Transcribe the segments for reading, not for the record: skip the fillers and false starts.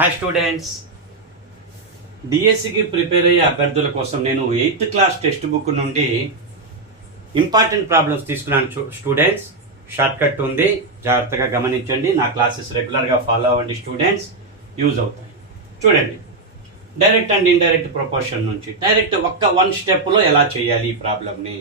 Hi students, డిఎస్సికి prepare అయ్యే అభ్యర్థుల కోసం నేను 8th క్లాస్ టెక్స్ట్ బుక్ నుండి ఇంపార్టెంట్ ప్రాబ్లమ్స్ తీసుకున్నాను. స్టూడెంట్స్, షార్ట్ కట్ ఉంది, జాగ్రత్తగా గమనించండి. నా క్లాసెస్ రెగ్యులర్గా ఫాలో అవ్వండి స్టూడెంట్స్, యూజ్ అవుతాయి. చూడండి, డైరెక్ట్ అండ్ ఇండైరెక్ట్ ప్రపోర్షన్ నుంచి డైరెక్ట్ వన్ స్టెప్లో ఎలా చేయాలి ఈ ప్రాబ్లమ్ని,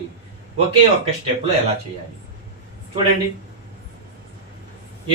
ఒకే ఒక్క స్టెప్లో ఎలా చేయాలి చూడండి.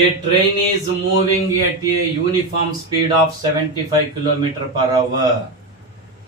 A train is moving at a uniform speed of 75 km per hour.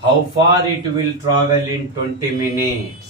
How far it will travel in 20 minutes?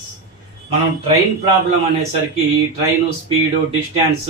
మనం ట్రైన్ ప్రాబ్లం అనేసరికి ట్రైన్ స్పీడ్, డిస్టెన్స్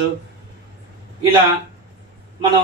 ఇలా మనం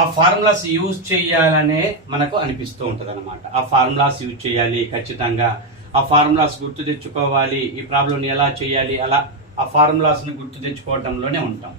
ఆ ఫార్ములాస్ యూజ్ చేయాలనే మనకు అనిపిస్తూ ఉంటుంది అనమాట. ఆ ఫార్ములాస్ యూజ్ చేయాలి ఖచ్చితంగా, ఆ ఫార్ములాస్ గుర్తు తెచ్చుకోవాలి, ఈ ప్రాబ్లంని ఎలా చేయాలి, అలా ఆ ఫార్ములాస్ని గుర్తు తెచ్చుకోవడంలోనే ఉంటాం.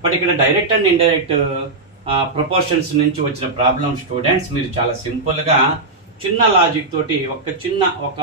బట్ ఇక్కడ డైరెక్ట్ అండ్ ఇండైరెక్ట్ ప్రపోర్షన్స్ నుంచి వచ్చిన ప్రాబ్లం స్టూడెంట్స్, మీరు చాలా సింపుల్గా చిన్న లాజిక్ తోటి ఒక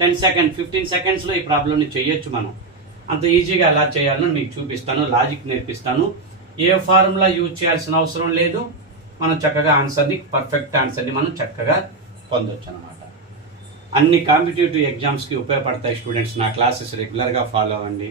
10 సెకండ్ 15 సెకండ్స్లో ఈ ప్రాబ్లమ్ని చేయొచ్చు. మనం అంత ఈజీగా ఎలా చేయాలో మీకు చూపిస్తాను, లాజిక్ నేర్పిస్తాను. ఏ ఫార్ములా యూజ్ చేయాల్సిన అవసరం లేదు, మనం చక్కగా ఆన్సర్ని, పర్ఫెక్ట్ ఆన్సర్ని మనం చక్కగా పొందొచ్చు అనమాట. అన్ని కాంపిటేటివ్ ఎగ్జామ్స్కి ఉపయోగపడతాయి స్టూడెంట్స్. నా క్లాసెస్ రెగ్యులర్గా ఫాలో అవ్వండి.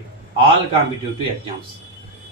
ఆల్ కాంపిటేటివ్ ఎగ్జామ్స్,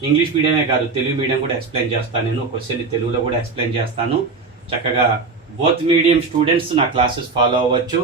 ఇంగ్లీష్ మీడియమే కాదు, తెలుగు మీడియం కూడా ఎక్స్ప్లెయిన్ చేస్తాను. నేను క్వశ్చన్ తెలుగులో కూడా ఎక్స్ప్లెయిన్ చేస్తాను. చక్కగా బోత్ మీడియం స్టూడెంట్స్ నా క్లాసెస్ ఫాలో అవ్వచ్చు.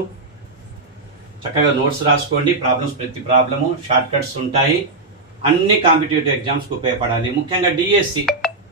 చక్కగా నోట్స్ రాసుకోండి. ప్రాబ్లమ్స్, ప్రతి ప్రాబ్లము షార్ట్ కట్స్ ఉంటాయి. అన్ని కాంపిటేటివ్ ఎగ్జామ్స్కి ఉపయోగపడాలి. ముఖ్యంగా డిఎస్సి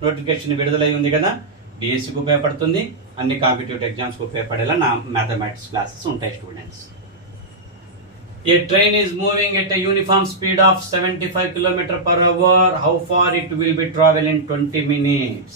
నోటిఫికేషన్ విడుదలై ఉంది కదా, డిఎస్సికి ఉపయోగపడుతుంది. అన్ని కాంపిటేటివ్ ఎగ్జామ్స్కి ఉపయోగపడేలా నా మ్యాథమెటిక్స్ క్లాసెస్ ఉంటాయి students. A train is moving at a uniform speed of 75 km per hour. How far it will be travel in 20 minutes?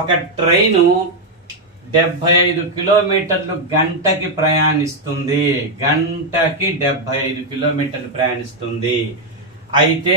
ఒక ట్రైను 75 కిలోమీటర్లు గంటకి ప్రయాణిస్తుంది. గంటకి 75 కిలోమీటర్లు ప్రయాణిస్తుంది. అయితే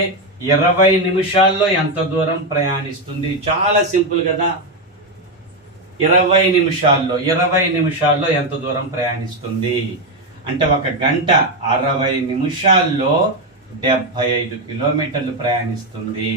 20 నిమిషాల్లో ఎంత దూరం ప్రయాణిస్తుంది? చాలా సింపుల్ కదా. 20 నిమిషాల్లో ఎంత దూరం ప్రయాణిస్తుంది అంటే ఒక గంట 60 నిమిషాల్లో 75 కిలోమీటర్లు ప్రయాణిస్తుంది.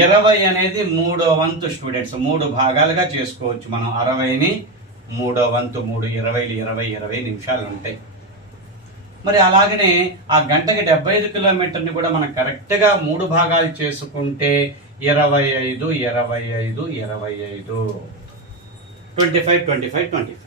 20 అనేది 3వ వంతు స్టూడెంట్స్, 3 భాగాలుగా చేసుకోవచ్చు మనం. 60ని 3వ వంతు, 20 నిమిషాలు ఉంటాయి. మరి అలాగనే ఆ గంటకి 75 కిలోమీటర్ని కూడా మనం కరెక్ట్గా 3 భాగాలు చేసుకుంటే 25 25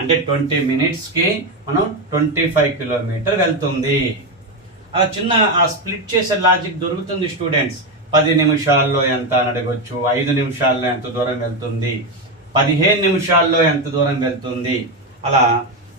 అంటే 20 మినిట్స్కి మనం 25 కిలోమీటర్ వెళ్తుంది. అలా చిన్న ఆ స్ప్లిట్ చేసే లాజిక్ దొరుకుతుంది స్టూడెంట్స్. 10 నిమిషాల్లో ఎంత అని అడగొచ్చు, 5 నిమిషాల్లో ఎంత దూరం వెళ్తుంది, 15 నిమిషాల్లో ఎంత దూరం వెళ్తుంది. అలా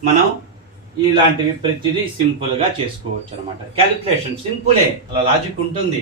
మనం ఇలాంటివి ప్రతిదీ సింపుల్గా చేసుకోవచ్చు అనమాట. క్యాలిక్యులేషన్ సింపులే, అలా లాజిక్ ఉంటుంది.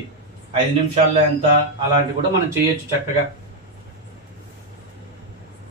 5 నిమిషాల్లో ఎంత, అలాంటివి కూడా మనం చేయొచ్చు చక్కగా.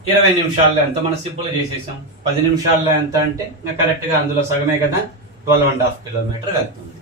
20 నిమిషాల్లో ఎంత మనం సింపుల్గా చేసేసాం. 10 నిమిషాల్లో ఎంత అంటే ఇంకా కరెక్ట్గా అందులో సగమే కదా, 12.5 కిలోమీటర్ వెళ్తుంది.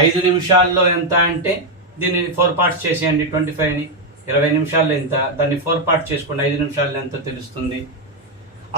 5 నిమిషాల్లో ఎంత అంటే దీన్ని 4 పార్ట్స్ చేసేయండి. 25ని 20 నిమిషాల్లో ఎంత, దాన్ని 4 పార్ట్స్ చేసుకోండి. 5 నిమిషాల్లో ఎంతో తెలుస్తుంది.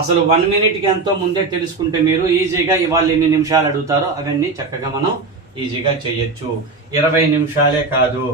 అసలు 1 మినిట్కి ఎంతో ముందే తెలుసుకుంటే మీరు ఈజీగా ఇవాళ ఎన్ని నిమిషాలు అడుగుతారో అవన్నీ చక్కగా మనం ఈజీగా చేయొచ్చు. 20 నిమిషాలే కాదు,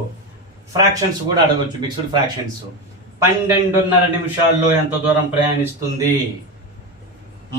ఫ్రాక్షన్స్ కూడా అడగొచ్చు, మిక్స్డ్ ఫ్రాక్షన్స్. 12.5 నిమిషాల్లో ఎంత దూరం ప్రయాణిస్తుంది,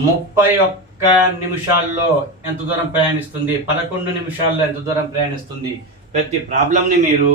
31 నిమిషాల్లో ఎంత దూరం ప్రయాణిస్తుంది, 11 నిమిషాల్లో ఎంత దూరం ప్రయాణిస్తుంది. ప్రతి ప్రాబ్లంని మీరు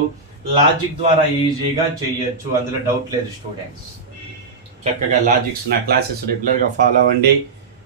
లాజిక్ ద్వారా ఈజీగా చేయొచ్చు, అందులో డౌట్ లేదు స్టూడెంట్స్. చక్కగా లాజిక్స్, నా క్లాసెస్ రెగ్యులర్గా ఫాలో అవ్వండి.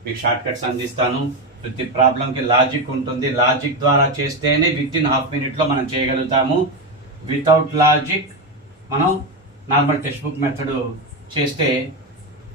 మీకు షార్ట్ కట్స్ అందిస్తాను. ప్రతి ప్రాబ్లంకి లాజిక్ ఉంటుంది. లాజిక్ ద్వారా చేస్తేనే వితిన్ హాఫ్ మినిట్లో మనం చేయగలుగుతాము. వితౌట్ లాజిక్ మనం నార్మల్ టెక్స్ట్ బుక్ మెథడ్ చేస్తే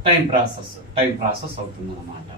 టైం ప్రాసెస్ అవుతుంది అన్నమాట.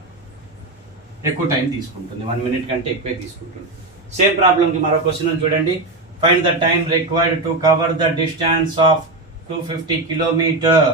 ఎక్కువ టైం తీసుకుంటుంది, 1 మినిట్ కంటే ఎక్కువే తీసుకుంటుంది. సేమ్ ప్రాబ్లంకి మరో క్వశ్చన్ చూడండి. Find the time required to cover the distance of 250 kilometre.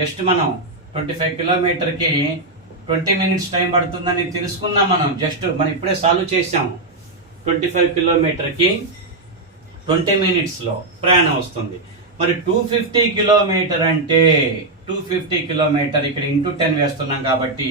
Just మనం 25 కిలోమీటర్కి 20 మినిట్స్ టైం పడుతుందని తెలుసుకున్నాం. మనం ఇప్పుడే సాల్వ్ చేసాము. 25 కిలోమీటర్కి 20 మినిట్స్లో ప్రయాణం వస్తుంది. మరి 250 కిలోమీటర్ అంటే 250 కిలోమీటర్ ఇక్కడ × 10 వేస్తున్నాం కాబట్టి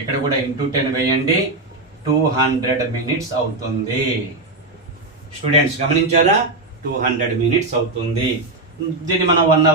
ఇక్కడ కూడా × 10 వేయండి. 200 మినిట్స్ అవుతుంది. స్టూడెంట్స్ గమనించారా? 200 మినిట్స్ అవుతుంది. దీన్ని మనం 1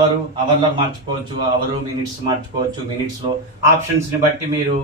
అవర్లో మార్చుకోవచ్చు, అవరు మినిట్స్ మార్చుకోవచ్చు. మినిట్స్లో ఆప్షన్స్ని బట్టి మీరు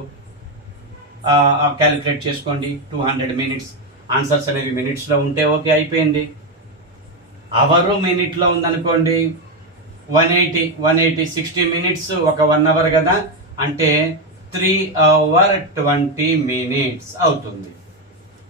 క్యాలిక్యులేట్ చేసుకోండి. 200 మినిట్స్ ఆన్సర్స్ అనేవి మినిట్స్లో ఉంటే ఓకే, అయిపోయింది. అవరు మినిట్లో ఉందనుకోండి 180 60 మినిట్స్ ఒక 1 అవర్ కదా, అంటే 3 hours 20 minutes అవుతుంది.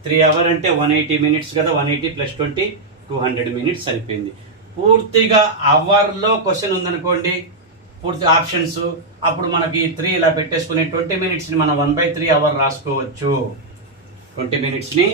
3 hours అంటే 180 మినిట్స్ కదా, 180 + 20 200 మినిట్స్ అయిపోయింది. పూర్తిగా అవర్లో క్వశ్చన్ ఉందనుకోండి, పూర్తి ఆప్షన్స్, అప్పుడు మనకి 3 ఇలా పెట్టేసుకుని 20 మినిట్స్ని మనం 1/3 అవర్ రాసుకోవచ్చు. 20 మినిట్స్ని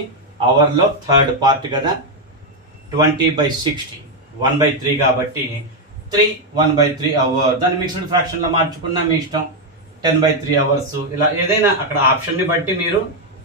అవర్లో థర్డ్ పార్ట్ కదా, 20/60 1/3 కాబట్టి 3 1/3 అవర్. దాన్ని మిక్స్డ్ ఫ్రాక్షన్లో మార్చుకున్నా మీ ఇష్టం. 10/3 అవర్స్, ఇలా ఏదైనా అక్కడ ఆప్షన్ని బట్టి మీరు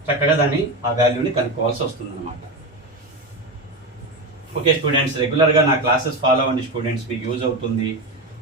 చక్కగా ఆ వాల్యూని కనుక్కోవాల్సి వస్తుంది అనమాట. ఓకే స్టూడెంట్స్, రెగ్యులర్గా నా క్లాసెస్ ఫాలో అవ్వండి స్టూడెంట్స్, మీకు యూజ్ అవుతుంది.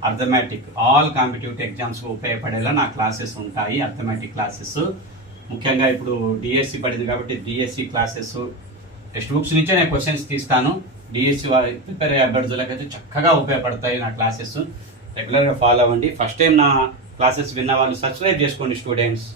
అర్థమెటిక్ ఆల్ కాంపిటేటివ్ ఎగ్జామ్స్కి ఉపయోగపడేలా నా క్లాసెస్ ఉంటాయి. అర్థమెటిక్ క్లాసెస్ ముఖ్యంగా ఇప్పుడు డిఎస్సి పడింది కాబట్టి డిఎస్సి క్లాసెస్ టెక్స్ట్ బుక్స్ నుంచే నేను క్వశ్చన్స్ తీస్తాను. డిఎస్సి ప్రిపేర్ అయ్యే అభ్యర్థులకు అయితే చక్కగా ఉపయోగపడతాయి నా క్లాసెస్. రెగ్యులర్గా ఫాలో అవ్వండి. ఫస్ట్ టైం నా క్లాసెస్ విన్న వాళ్ళు సబ్స్క్రైబ్ చేసుకోండి స్టూడెంట్స్,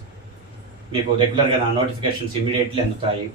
మీకు రెగ్యులర్గా నా నోటిఫికేషన్స్ ఇమీడియట్లీ అందుతాయి.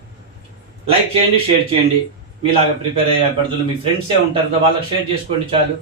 లైక్ చేయండి, షేర్ చేయండి. మీలాగా ప్రిపేర్ అయ్యే అభ్యర్థులు మీ ఫ్రెండ్సే ఉంటారు కదా, వాళ్ళకి షేర్ చేసుకోండి చాలు.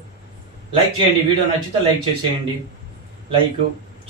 లైక్ చేయండి, వీడియో నచ్చితే లైక్ చేసేయండి. లైక్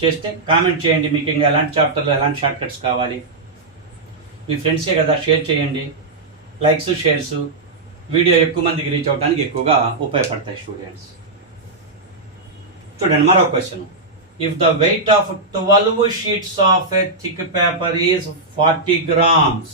చేస్తే కామెంట్ చేయండి, మీకు ఇంకా ఎలాంటి చాప్టర్లో ఎలాంటి షార్ట్ కట్స్ కావాలి. మీ ఫ్రెండ్సే కదా, షేర్ చేయండి. లైక్స్ షేర్స్ వీడియో ఎక్కువ మందికి రీచ్ అవడానికి ఎక్కువగా ఉపయోగపడతాయి స్టూడెంట్స్. చూడండి మరో question. If the weight of 12 sheets of a thick paper is 40 grams,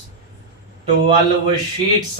12 sheets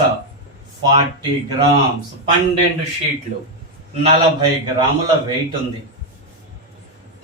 40 grams, 12 షీట్లు 40 గ్రాముల వెయిట్ ఉంది.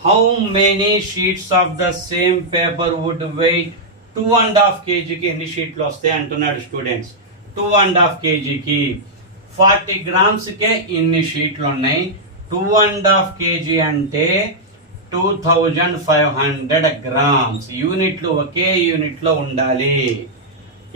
How many sheets of the same paper would weigh 2.5 kgకి ఎన్ని షీట్లు వస్తాయి అంటున్నాడు స్టూడెంట్స్. 2.5 kgకి 40 గ్రామ్స్కే ఇన్ని షీట్లు ఉన్నాయి. 2.5 kg అంటే 2500 గ్రామ్స్. యూనిట్లు ఒకే యూనిట్లో ఉండాలి.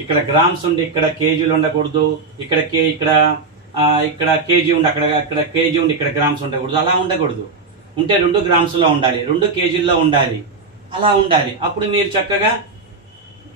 ఇక్కడ గ్రామ్స్ ఉండి ఇక్కడ కేజీలు ఉండకూడదు, ఇక్కడ కేజీ ఉండి అక్కడ కేజీ ఉండి ఇక్కడ గ్రామ్స్ ఉండకూడదు. అలా ఉండకూడదు. ఉంటే 2 గ్రామ్స్లో ఉండాలి, 2 కేజీల్లో ఉండాలి, అలా ఉండాలి. అప్పుడు మీరు చక్కగా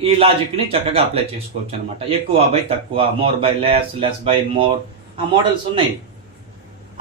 ఈ లాజిక్ని చక్కగా అప్లై చేసుకోవచ్చు అనమాట. ఎక్కువ బై తక్కువ, more by less, less by more, ఆ మోడల్స్ ఉన్నాయి.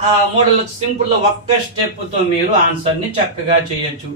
ఆ మోడల్ సింపుల్లో ఒక్క స్టెప్తో మీరు ఆన్సర్ని చక్కగా చేయొచ్చు.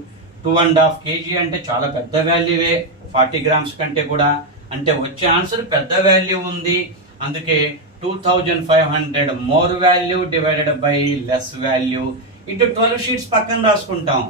2.5 kg అంటే చాలా పెద్ద వాల్యూవే 40 గ్రామ్స్ కంటే కూడా. అంటే వచ్చే ఆన్సర్ పెద్ద వాల్యూ ఉంది. అందుకే 2500 more value divided by less value into 12 sheets పక్కన రాసుకుంటాం.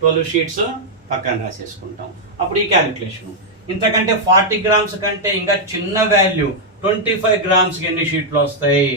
12 షీట్స్ పక్కన రాసేసుకుంటాం. అప్పుడు ఈ క్యాలిక్యులేషన్. ఇంతకంటే 40 గ్రామ్స్ కంటే ఇంకా చిన్న వాల్యూ 25 గ్రామ్స్కి ఎన్ని షీట్లు వస్తాయి,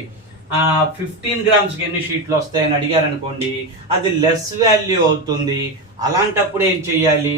15 గ్రామ్స్కి ఎన్ని షీట్లు వస్తాయని అడిగారు అనుకోండి, అది లెస్ వాల్యూ అవుతుంది. అలాంటప్పుడు ఏం చెయ్యాలి,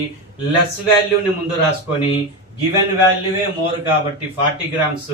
లెస్ వాల్యూని ముందు రాసుకొని గివెన్ వాల్యూవే మోర్ కాబట్టి 40 గ్రామ్స్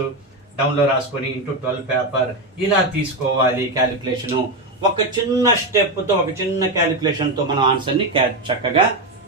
డౌన్లో రాసుకొని ఇంటూ 12 పేపర్ ఇలా తీసుకోవాలి క్యాలిక్యులేషను. ఒక చిన్న స్టెప్తో, ఒక చిన్న క్యాలిక్యులేషన్తో మనం ఆన్సర్ని చక్కగా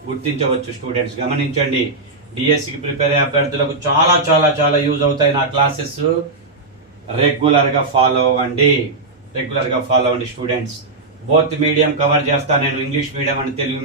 గుర్తించవచ్చు స్టూడెంట్స్. గమనించండి, డిఎస్సికి ప్రిపేర్ అయ్యే అభ్యర్థులకు చాలా చాలా చాలా యూజ్ అవుతాయి నా క్లాసెస్. రెగ్యులర్గా ఫాలో అవ్వండి, స్టూడెంట్స్. బోత్ మీడియం కవర్ చేస్తాను నేను, English medium and Telugu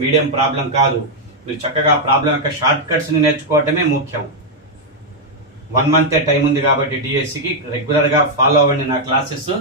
medium problem కాదు. మీరు చక్కగా ప్రాబ్లం యొక్క షార్ట్ కట్స్ని నేర్చుకోవటమే ముఖ్యం. 1 month టైం ఉంది కాబట్టి డిఎస్సికి రెగ్యులర్గా ఫాలో అవ్వండి నా క్లాసెస్.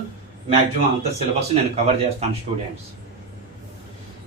మ్యాక్సిమం అంత సిలబస్ నేను కవర్ చేస్తాను స్టూడెంట్స్.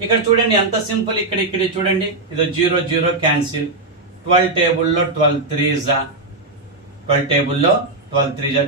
ఇక్కడ చూడండి ఎంత సింపుల్. ఇక్కడ చూడండి, ఇది 0 0 క్యాన్సిల్. 12 టేబుల్లో 12 3s,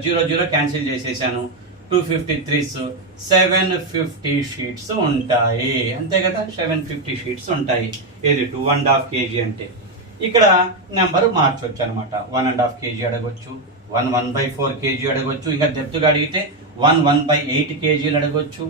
0 0 క్యాన్సిల్ చేసేసాను. 253s, 750 షీట్స్ ఉంటాయి. అంతే కదా, 750 షీట్స్ ఉంటాయి. ఏది 2.5 kg అంటే. ఇక్కడ నెంబర్ మార్చవచ్చు అనమాట. 1.5 kg అడగొచ్చు, 1/4 kg అడగొచ్చు, ఇంకా డెప్త్గా అడిగితే 1/8 kgలు అడగొచ్చు.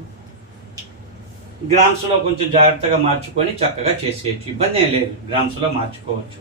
గ్రామ్స్లో కొంచెం జాగ్రత్తగా మార్చుకొని చక్కగా చేసేయచ్చు, ఇబ్బంది ఏం లేదు. గ్రామ్స్లో మార్చుకోవచ్చు.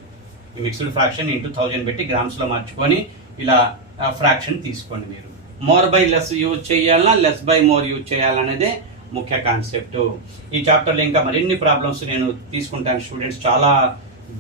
మిక్స్డ్ ఫ్రాక్షన్ ఇంటూ 1000 పెట్టి గ్రామ్స్లో మార్చుకొని ఇలా ఫ్రాక్షన్ తీసుకోండి. మీరు మోర్ బై లెస్ యూజ్ చేయాలా, లెస్ బై మోర్ యూజ్ చేయాలనేదే ముఖ్య కాన్సెప్ట్. ఈ చాప్టర్లో ఇంకా మరిన్ని ప్రాబ్లమ్స్ నేను తీసుకుంటాను స్టూడెంట్స్. చాలా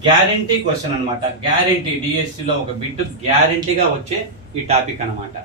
గ్యారంటీ క్వశ్చన్ అనమాట. గ్యారంటీ డిఎస్సిలో ఒక బిట్ గ్యారంటీగా వచ్చే ఈ టాపిక్ అనమాట.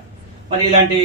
మరి ఇలాంటి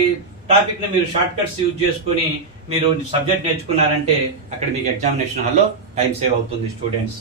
టాపిక్ ని మీరు షార్ట్ కట్స్ యూజ్ చేసుకుని మీరు సబ్జెక్ట్ నేర్చుకున్నారంటే అక్కడ మీకు ఎగ్జామినేషన్ హాల్లో టైం సేవ్ అవుతుంది. స్టూడెంట్స్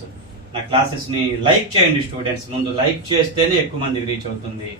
నా క్లాసెస్ ని లైక్ చేయండి. స్టూడెంట్స్ ముందు లైక్ చేస్తేనే ఎక్కువ మందికి రీచ్ అవుతుంది.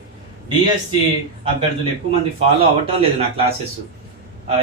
డిఎస్సి అభ్యర్థులు ఎక్కువ మంది ఫాలో అవ్వటం లేదు, నా క్లాసెస్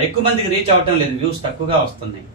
ఎక్కువ మందికి రీచ్ అవ్వటం లేదు, వ్యూస్ తక్కువగా వస్తున్నాయి.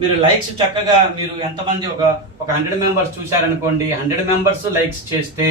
మీరు లైక్స్ చక్కగా మీరు ఎంతమంది ఒక 100 మెంబర్స్ చూశారనుకోండి, 100 మెంబర్స్ లైక్స్ చేస్తే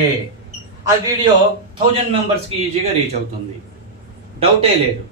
ఆ వీడియో 1000 మెంబర్స్కి ఈజీగా రీచ్ అవుతుంది, డౌటే లేదు.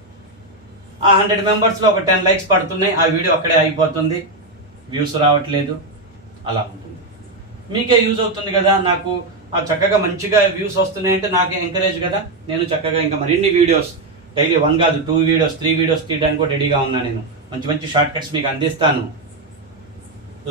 ఆ 100 మెంబర్స్లో ఒక 10 లైక్స్ పడుతున్నాయి, ఆ వీడియో అక్కడే అయిపోతుంది, వ్యూస్ రావట్లేదు. అలా ఉంటుంది. మీకే యూజ్ అవుతుంది కదా, నాకు ఆ చక్కగా మంచిగా వ్యూస్ వస్తున్నాయంటే నాకే ఎంకరేజ్ కదా. నేను చక్కగా ఇంకా మరిన్ని వీడియోస్ డైలీ 1 కాదు 2 వీడియోస్ 3 వీడియోస్ తీయడానికి కూడా రెడీగా ఉన్నా. నేను మంచి మంచి షార్ట్ కట్స్ మీకు అందిస్తాను.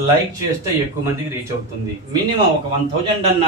లైక్ చేస్తే ఎక్కువ మందికి రీచ్ అవుతుంది. మినిమం ఒక 1000 అన్న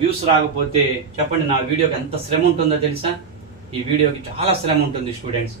వ్యూస్ రాకపోతే చెప్పండి, నా వీడియోకి ఎంత శ్రమ ఉంటుందో తెలుసా? ఈ వీడియోకి చాలా శ్రమ ఉంటుంది స్టూడెంట్స్,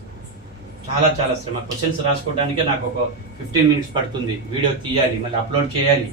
చాలా చాలా శ్రమ. క్వశ్చన్స్ రాసుకోవడానికే నాకు ఒక 15 మినిట్స్ పడుతుంది. వీడియో తీయాలి, మళ్ళీ అప్లోడ్ చేయాలి,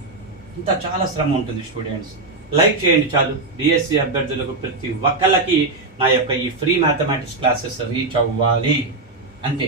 ఇంత చాలా శ్రమ ఉంటుంది స్టూడెంట్స్. లైక్ చేయండి చాలు. డిఎస్సి అభ్యర్థులకు ప్రతి ఒక్కళ్ళకి నా యొక్క ఈ ఫ్రీ మ్యాథమెటిక్స్ క్లాసెస్ రీచ్ అవ్వాలి, అంతే.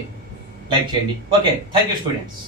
లైక్ చేయండి. Okay, thank you students.